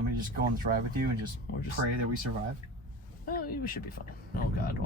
want me to just go on this ride with you and just pray that we survive? Oh, we should be fine. Oh, God.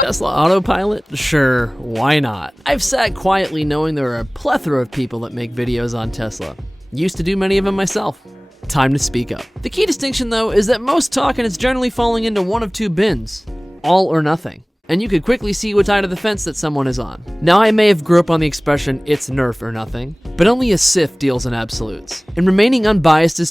Tesla autopilot? Sure, why not? I've sat quietly knowing there are a plethora of people that make videos on Tesla. Used to do many of them myself. Time to speak up. The key distinction, though, is that most talking is generally falling into one of two bins. All or nothing. And you could quickly see what side of the fence that someone is on. Now, I may have grew up on the expression, it's nerf or nothing, but only a Sith deals in absolutes, and remaining unbiased is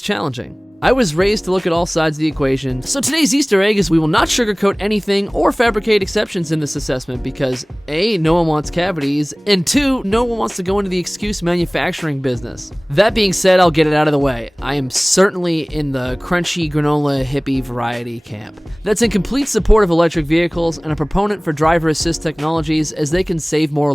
challenging. I was raised to look at all sides of the equation, so today's Easter egg is we will not sugarcoat anything or fabricate exceptions in this assessment because A, no one wants cavities, and 2, no one wants to go into the excuse manufacturing business. That being said, I'll get it out of the way. I am certainly in the crunchy granola hippie variety camp that's in complete support of electric vehicles and a proponent for driver assist technologies as they can save more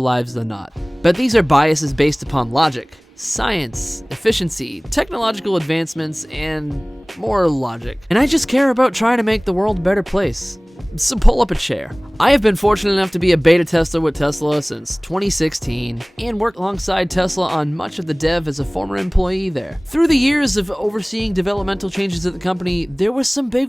lives than not. But these are biases based upon logic, science, efficiency, technological advancements, and more logic. And I just care about trying to make the world a better place. So pull up a chair. I have been fortunate enough to be a beta tester with Tesla since 2016 and work alongside Tesla on much of the dev as a former employee there. Through the years of overseeing developmental changes at the company, there were some big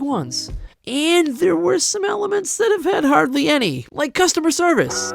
ones. And there were some elements that have had hardly any, like customer service.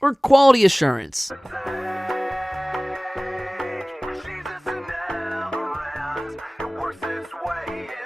Or quality assurance.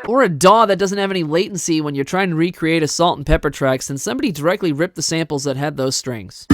Or a DAW that doesn't have any latency when you're trying to recreate a salt and pepper track since somebody directly ripped the samples that had those strings.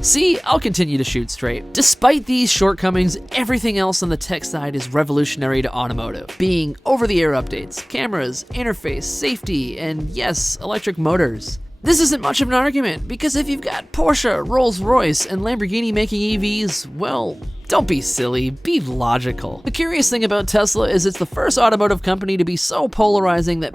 See, I'll continue to shoot straight. Despite these shortcomings, everything else on the tech side is revolutionary to automotive, being over-the-air updates, cameras, interface, safety, and yes, electric motors. This isn't much of an argument, because if you've got Porsche, Rolls-Royce, and Lamborghini making EVs, well, don't be silly, be logical. The curious thing about Tesla is it's the first automotive company to be so polarizing that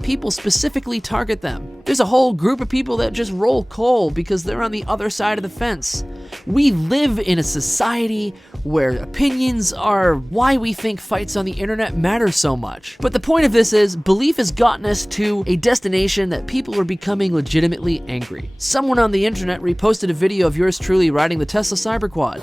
people specifically target them. There's a whole group of people that just roll coal because they're on the other side of the fence. We live in a society where opinions are why we think fights on the internet matter so much. But the point of this is, belief has gotten us to a destination that people are becoming legitimately angry. Someone on the internet reposted a video of yours truly riding the Tesla Cyberquad.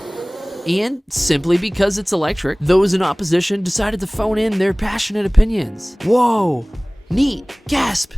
And simply because it's electric, those in opposition decided to phone in their passionate opinions. Whoa, neat, gasp.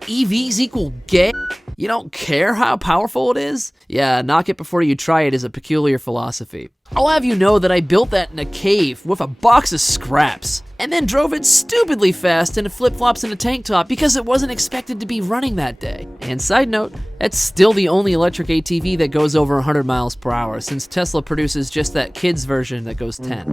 EVs equal gay? You don't care how powerful it is? Yeah, knock it before you try it is a peculiar philosophy. I'll have you know that I built that in a cave with a box of scraps, and then drove it stupidly fast in flip-flops and a tank top because it wasn't expected to be running that day. And side note, that's still the only electric ATV that goes over 100 miles per hour, since Tesla produces just that kid's version that goes 10.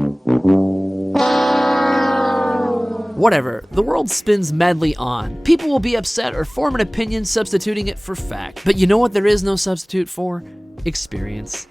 Whatever, the world spins madly on. People will be upset or form an opinion substituting it for fact. But you know what there is no substitute for? Experience.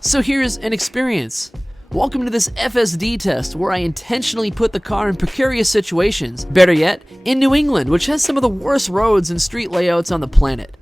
So here's an experience. Welcome to this FSD test where I intentionally put the car in precarious situations. Better yet, in New England, which has some of the worst roads and street layouts on the planet.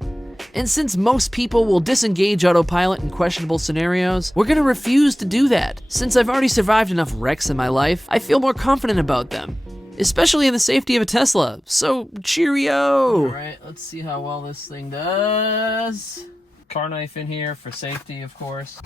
And since most people will disengage autopilot in questionable scenarios, we're gonna refuse to do that. Since I've already survived enough wrecks in my life, I feel more confident about them. Especially in the safety of a Tesla, so cheerio! Alright, let's see how well this thing does. Car knife in here for safety, of course.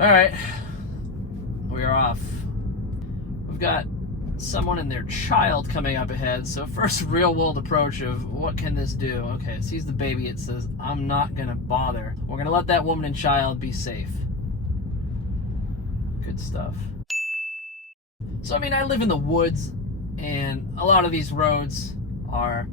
Alright, we are off. We've got someone and their child coming up ahead, so first real world approach of what can this do? Okay, it sees the baby, it says, I'm not gonna bother. We're gonna let that woman and child be safe. Good stuff. So, I mean, I live in the woods, and a lot of these roads are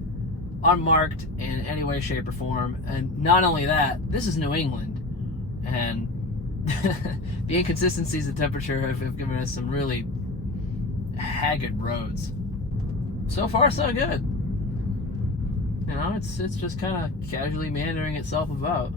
unmarked in any way, shape, or form. And not only that, this is New England, and the inconsistencies of temperature have given us some really haggard roads. So far, so good. You know, it's just kind of casually meandering itself about,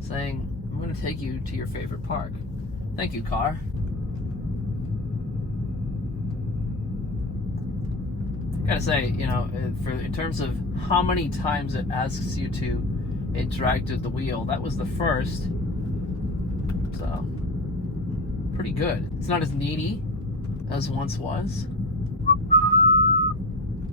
saying, I'm going to take you to your favorite park. Thank you, car. Gotta say, you know, in terms of how many times it asks you to interact with the wheel, that was the first. So, pretty good. It's not as needy as once was.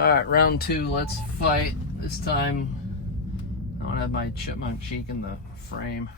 Alright, round 2, let's fight. This time, I want to have my chipmunk cheek in the frame,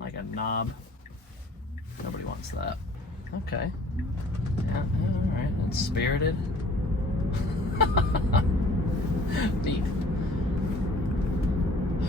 like a knob. Nobody wants that. Okay. Yeah, alright, that's spirited. Neat.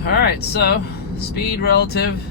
Alright, so, speed relative.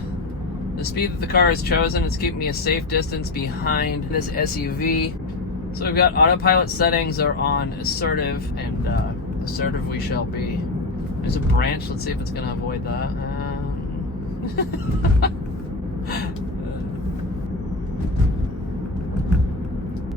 The speed that the car has chosen is keeping me a safe distance behind this SUV. So we've got autopilot settings are on assertive, and assertive we shall be. There's a branch, let's see if it's going to avoid that.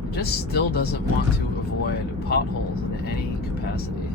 It just still doesn't want to avoid potholes in any capacity.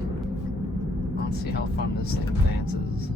Let's see how fun this thing dances.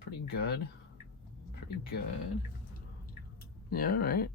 Pretty good. Pretty good. Yeah, alright.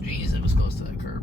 Jeez, it was close to that curb.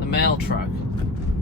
The mail truck.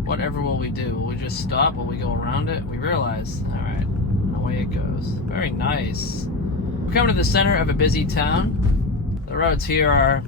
Whatever will we do? Will we just stop? Will we go around it? We realize. Alright. Away it goes. Very nice. We're coming to the center of a busy town. The roads here are,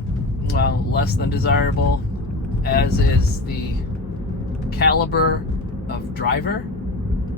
well, less than desirable, as is the caliber of driver.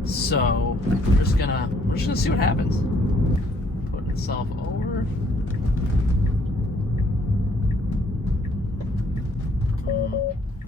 So we're just gonna see what happens. Putting itself over.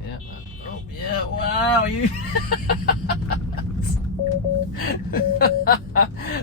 Yeah. Oh yeah. Wow. You.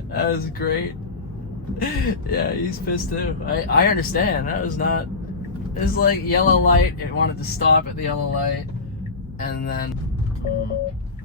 That was great. Yeah, he's pissed too. I understand. That was not. It was like yellow light. It wanted to stop at the yellow light, and then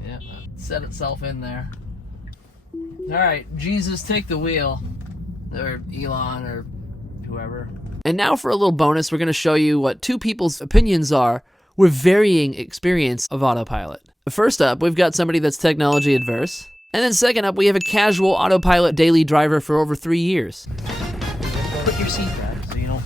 yeah, set itself in there. All right, Jesus, take the wheel, or Elon, or whoever. And now for a little bonus, we're going to show you what two people's opinions are with varying experience of autopilot. First up, we've got somebody that's technology adverse. And then second up, we have a casual autopilot daily driver for over 3 years. Put your seat back so you don't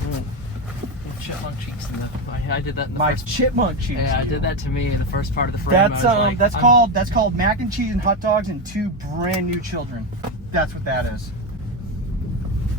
chipmunk cheeks in the... I did that in the first... chipmunk cheeks. Yeah, I did that to me in the first part of the frame. That's called mac and cheese and hot dogs and 2 brand new children. That's what that is.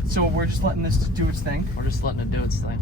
So we're just letting this do its thing. We're just letting it do its thing.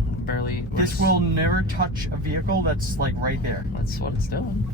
This will never touch a vehicle that's like right there. That's what it's doing.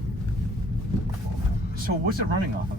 So what's it running off of?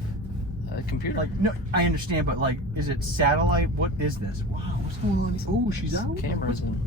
A computer. Like, no, I understand, but like, is it satellite? What is this? Wow, what's going on? Oh, she's out. Cameras and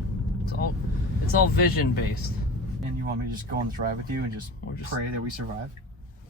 it's all vision based. And you want me to just go on this ride with you and just pray that we survive?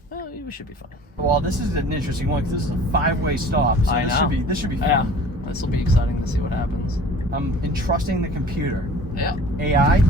Well, we should be fine. Well, this is an interesting one because this is a 5-way stop. So I know. This should be fun. Yeah, this will be exciting to see what happens. I'm entrusting the computer. Yeah. AI?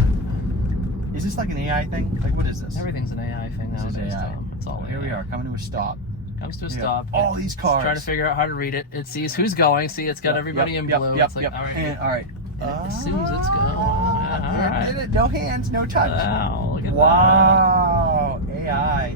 Is this like an AI thing? Like, what is this? Everything's an AI thing nowadays. This is AI. It's all Here AI. we are, coming to a stop. Comes to a stop. All these cars. Trying to figure out how to read it. It sees who's going. See, it's got everybody in blue. It's like, all right. And, all right. It assumes it's going. All right. No hands, no touch. Wow, look at wow. AI.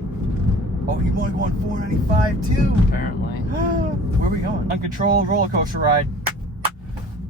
Oh, you want to go on 495 too? Apparently. Where are we going? Uncontrolled roller coaster ride.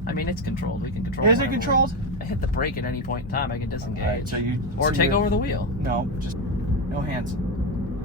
I mean, it's controlled. We can control it. Is it controlled? I hit the brake at any point in time. I can disengage. Right, so or take over the wheel. No, just no hands.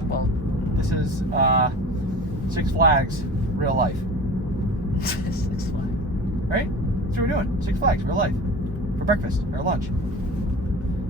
Well, this is Six Flags, real life. Six Flags. Right? That's what we're doing. Six Flags, real life. For breakfast or lunch.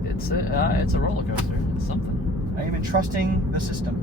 It's a roller coaster. It's something. I am entrusting the system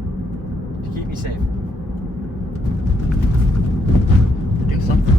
to keep me safe. Do something.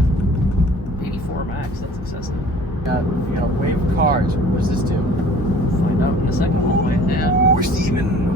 84 max. That's excessive. You got a wave of cars. What does this do? Find out in a second, hopefully. Yeah. We're Steven.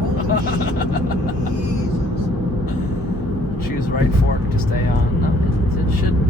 Choose right fork to stay on. No,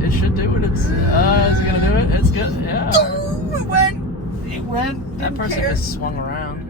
it should do it. It's is it gonna do it? It's good. Yeah. Oh, it went. That person just swung around.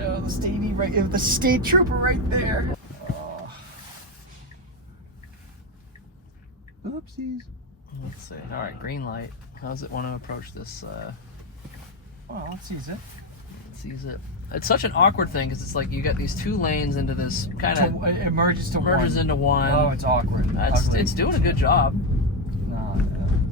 Oh, the state trooper right there. Oh. Oopsies. Let's see. All right, green light. How does it want to approach this? Well, it sees it. It sees it. It's such an awkward thing because it's like you got these 2 lanes into this kind of it merges into one. Oh, it's awkward. It's doing a good job. No.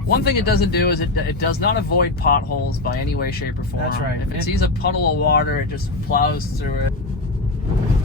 One thing it doesn't do is it does not avoid potholes by any way, shape, or form. That's right. If it sees a puddle of water, it just plows through it.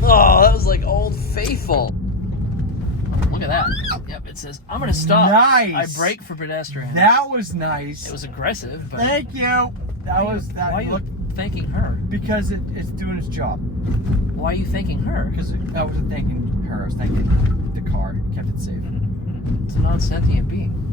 Oh, that was like Old Faithful. Look at that. Yep, it says, I'm going to stop. Nice. I brake for pedestrians. That was nice. It was aggressive, but... Thank you. That was... That, why are you thanking her? Because it's doing its job. Why are you thanking her? Because I wasn't thanking her. I was thanking the car. It kept it safe. It's a non-sentient being.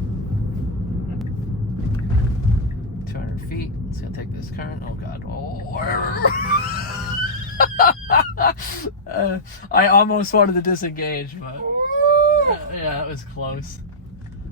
200 feet. It's going to take this current. Oh, God. Oh. I almost wanted to disengage, but... yeah, it was close.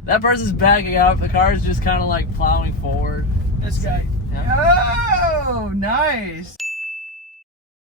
That person's backing up. The car is just kind of like plowing forward. This guy. Yeah. Oh, nice.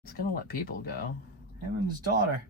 It's going to let people go. Him and his daughter.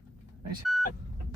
Nice hair.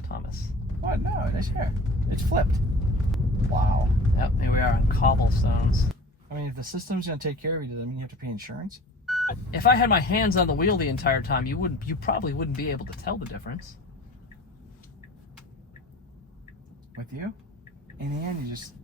Thomas. What? No, nice hair. It's flipped. Wow. Yep, here we are on cobblestones. I mean, if the system's going to take care of you, does that mean you have to pay insurance? If I had my hands on the wheel the entire time, you probably wouldn't be able to tell the difference. With you? In the end, you just...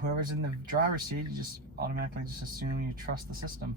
Whoever's in the driver's seat, you just automatically just assume you trust the system.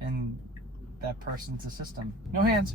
And that person's the system. No hands.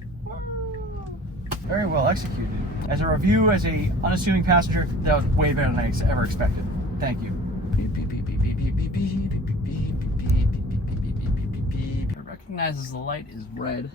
Very well executed. As a review, as a unassuming passenger, that was way better than I ever expected. Thank you. It recognizes the light is red,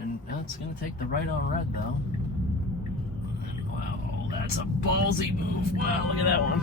and it's going to take the right on red, though. Wow, that's a ballsy move. Wow, look at that one.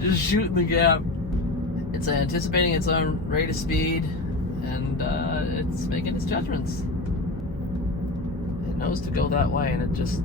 Just shooting the gap. It's anticipating its own rate of speed, and it's making its judgments. It knows to go that way, and it just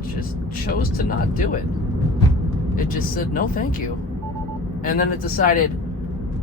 chose to not do it. It just said, no thank you. And then it decided,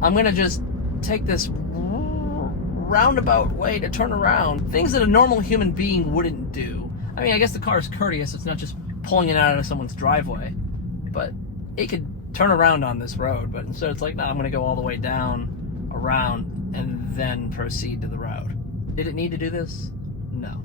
I'm going to just take this roundabout way to turn around. Things that a normal human being wouldn't do. I mean, I guess the car is courteous. It's not just pulling it out of someone's driveway. But it could turn around on this road. But instead it's like, no, I'm going to go all the way down, around, and then proceed to the road. Did it need to do this? No.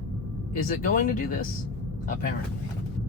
Is it going to do this? Apparently.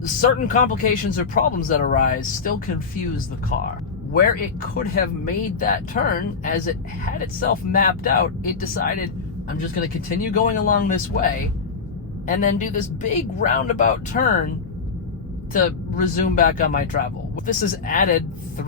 Certain complications or problems that arise still confuse the car. Where it could have made that turn, as it had itself mapped out, it decided, I'm just going to continue going along this way, and then do this big roundabout turn to resume back on my travel. This has added 4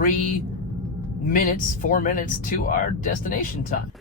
minutes to our destination time.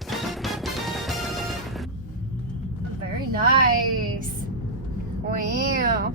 Very nice. Wow.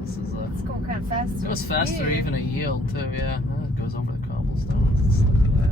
This is It's going kind of fast. it goes faster even at yield too, yeah. It goes over the cobblestones. It's like that.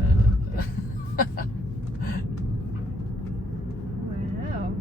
Wow.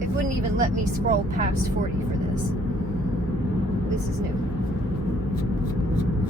It wouldn't even let me scroll past 40 for this. This is new.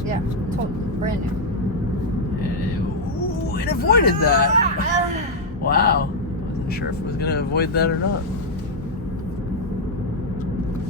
Yeah, totally brand new. Ooh, it avoided that. Wow. Wasn't sure if it was going to avoid that or not.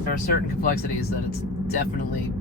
There are certain complexities that it's definitely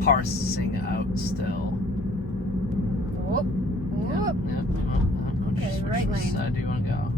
parsing out still. Whoop. Whoop. Yep. Okay, Which right lane. side do you want to go?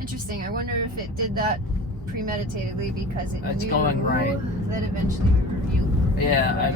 Interesting. I wonder if it did that premeditatedly because it It's knew going right. that eventually we were viewed. Yeah,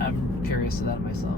I'm curious of that myself.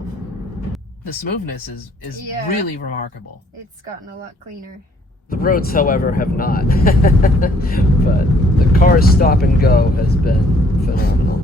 The smoothness is Yeah. really remarkable. It's gotten a lot cleaner. The roads, however, have not. But the car's stop and go has been phenomenal.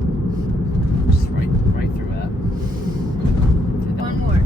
Just right through that. One more.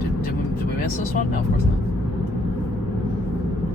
Did we miss this one? No, of course not.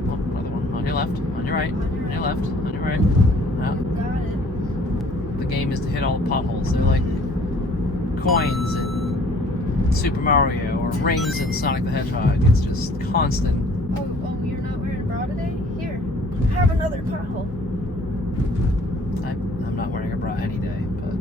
Oh, another one. On your left, on your right, on your left, on your right. No. Got it. The game is to hit all the potholes. They're like coins in Super Mario or rings in Sonic the Hedgehog. It's just constant. Oh, you're not wearing a bra today? Here, have another pothole. I'm not wearing a bra any day, but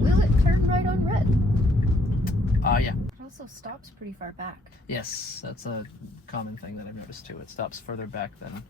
Will it turn right on red? yeah. It also stops pretty far back. Yes, that's a common thing that I've noticed too. It stops further back than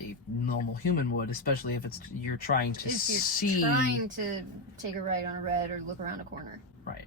a normal human would, especially if you're trying to If you're see. trying to take a right on a red or look around a corner. Right.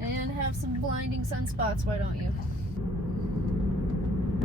And have some blinding sunspots, why don't you?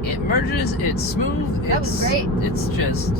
It merges, it's smooth, That was great. It's just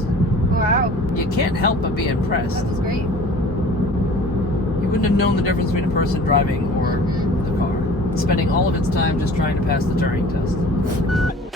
Wow. You can't help but be impressed. That was great. You wouldn't have known the difference between a person driving or the car, spending all of its time just trying to pass the Turing test.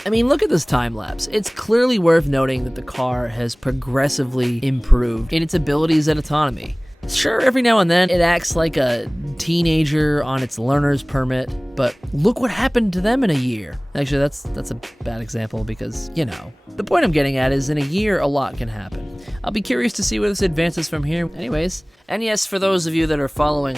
I mean, look at this time lapse. It's clearly worth noting that the car has progressively improved in its abilities and autonomy. Sure, every now and then it acts like a teenager on its learner's permit, but look what happened to them in a year. Actually, that's a bad example because, you know. The point I'm getting at is in a year, a lot can happen. I'll be curious to see where this advances from here. Anyways, and yes, for those of you that are following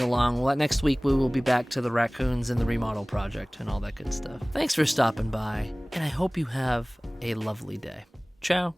along, next week we will be back to the raccoons and the remodel project and all that good stuff. Thanks for stopping by, and I hope you have a lovely day. Ciao.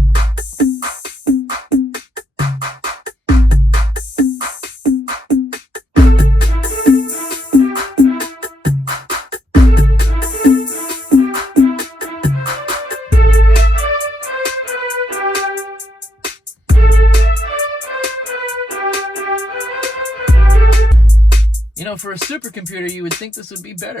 You know, for a supercomputer, you would think this would be better.